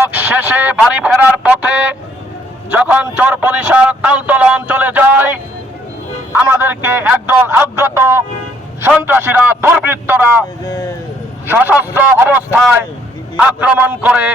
বৈঠক শেষে বাড়ি ফেরার পথে যখন চোর পুলিশের তালতলা অঞ্চলে যায়, আমাদেরকে একদল অজ্ঞাত সন্ত্রাসীরা, দুর্বৃত্তরা সশস্ত্র অবস্থায় আক্রমণ করে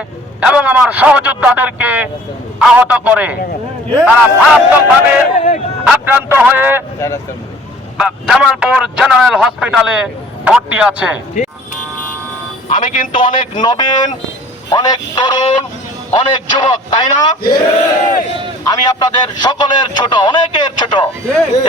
এবং আমার সহযোদ্ধাদেরকে আহত করে। তারা মারাত্মকভাবে আক্রান্ত হয়ে জামালপুর জেনারেল হসপিটালে ভর্তি আছে। আমি কিন্তু অনেক নবীন, অনেক তরুণ, অনেক যুবক, তাই না? আমি আপনাদের সকলের ছোট, অনেকের ছোট।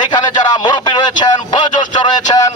এখানে যারা মুরব্বী রয়েছেন, বয়োজ্যেষ্ঠ রয়েছেন,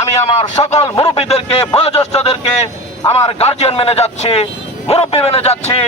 আমি আমার সকল মুরব্বীদেরকে, বয়োজ্যেষ্ঠদেরকে আমার গার্জিয়ান মেনে যাচ্ছি, মুরব্বী মেনে যাচ্ছি।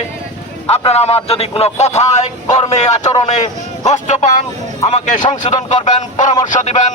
আপনারা আমার যদি কোনো কথায়, কর্মে, আচরণে কষ্ট পান, আমাকে সংশোধন করবেন, পরামর্শ দিবেন,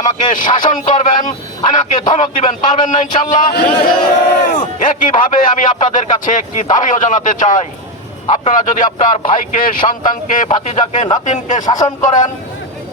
আমাকে শাসন করবেন, আমাকে ধমক দিবেন, পারবেন না ইনশাআল্লাহ? একইভাবে আমি আপনাদের কাছে একটি দাবিও জানাতে চাই। আপনারা যদি আপনার ভাইকে, সন্তানকে, ভাতিজাকে, নাতিনকে শাসন করেন,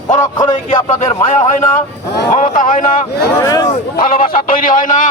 পরক্ষণেই কি আপনাদের মায়া হয় না, মমতা হয় না, ভালোবাসা তৈরি হয় না?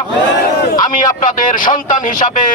আমি আপনাদের সন্তান হিসাবে,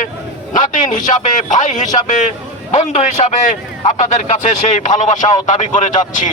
নাতিন হিসাবে, ভাই হিসাবে, বন্ধু হিসাবে আপনাদের কাছে সেই ভালোবাসাও দাবি করে যাচ্ছি।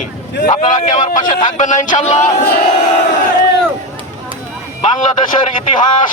আপনারা কি আমার পাশে থাকবেন না ইনশাআল্লাহ? বাংলাদেশের ইতিহাস,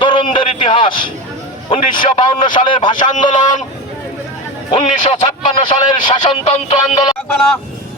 তরুণদের ইতিহাস, 1952 সালের ভাষা আন্দোলন, 1956 সালের শাসনতন্ত্র আন্দোলন থাকবে না,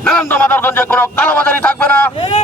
নারায়ণগঞ্জ মাদারগঞ্জে কোনো কালোবাজারি থাকবে না।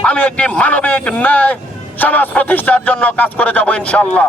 আমি একটি মানবিক ন্যায় সমাজ প্রতিষ্ঠার জন্য কাজ করে যাব ইনশাআল্লাহ।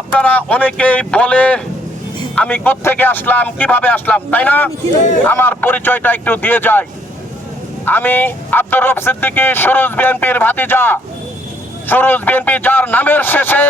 আপনারা অনেকেই বলে আমি কোত্থেকে আসলাম, কিভাবে আসলাম, তাই না? আমার পরিচয়টা একটু দিয়ে যাই। আমি আব্দুর রব সিদ্দিকী, সুরুজ বিএনপির ভাতিজা। সুরুজ বিএনপি, যার নামের শেষে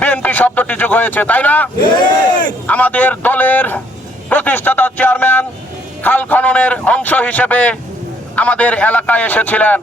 বিএনপি শব্দটি যোগ হয়েছে, তাই না? আমাদের দলের প্রতিষ্ঠাতা চেয়ারম্যান খাল খননের অংশ হিসেবে আমাদের এলাকায় এসেছিলেন।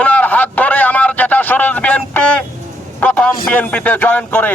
ওনার হাত ধরে আমার যেটা সুরুজ বিএনপি প্রথম বিএনপিতে জয়েন করে।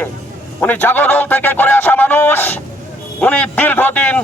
উনি জাগদল থেকে করে আসা মানুষ। উনি দীর্ঘদিন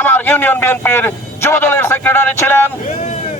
আমার ইউনিয়ন বিএনপির যুবদলের সেক্রেটারি ছিলেন,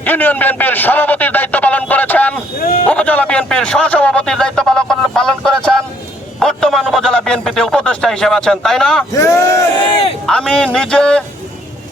ইউনিয়ন বিএনপির সভাপতির দায়িত্ব পালন করেছেন, উপজেলা বিএনপির সহসভাপতির দায়িত্ব পালন করেছেন, বর্তমান উপজেলা বিএনপিতে উপদেষ্টা হিসেবে আছেন, তাই না? আমি নিজে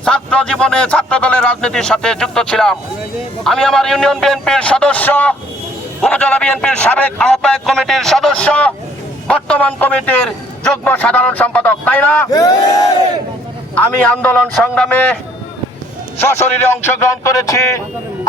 ছাত্র জীবনে ছাত্র দলের রাজনীতির সাথে যুক্ত ছিলাম। আমি আমার ইউনিয়ন বিএনপির সদস্য, উপজেলা বিএনপির সাবেক আহ্বায়ক কমিটির সদস্য, বর্তমান কমিটির যুগ্ম সাধারণ সম্পাদক, তাই না? আমি আন্দোলন সংগ্রামে সশরীরে অংশগ্রহণ করেছি,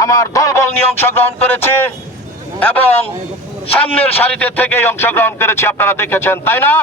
আমার দলবল নিয়ে অংশগ্রহণ করেছি এবং সামনের সারিতে থেকেই অংশগ্রহণ করেছি, আপনারা দেখেছেন, তাই না?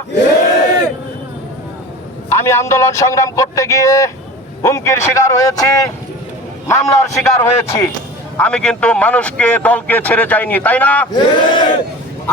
আমি আন্দোলন সংগ্রাম করতে গিয়ে হুমকির শিকার হয়েছি, মামলার শিকার হয়েছি। আমি কিন্তু মানুষকে, দলকে ছেড়ে যাইনি, তাই না?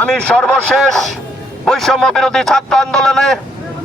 আমি সর্বশেষ বৈষম্য বিরোধী ছাত্র আন্দোলনে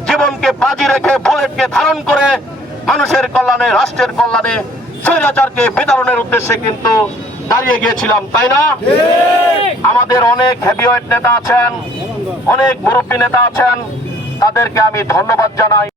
জীবনকে বাজি রেখে, বুলেটকে ধারণ করে মানুষের কল্যাণে, রাষ্ট্রের কল্যাণে স্বৈরাচারকে বিতরণের উদ্দেশ্যে কিন্তু দাঁড়িয়ে গিয়েছিলাম, তাই না? আমাদের অনেক হেভিওয়েট নেতা আছেন, অনেক মুরব্বী নেতা আছেন, তাদেরকে আমি ধন্যবাদ জানাই।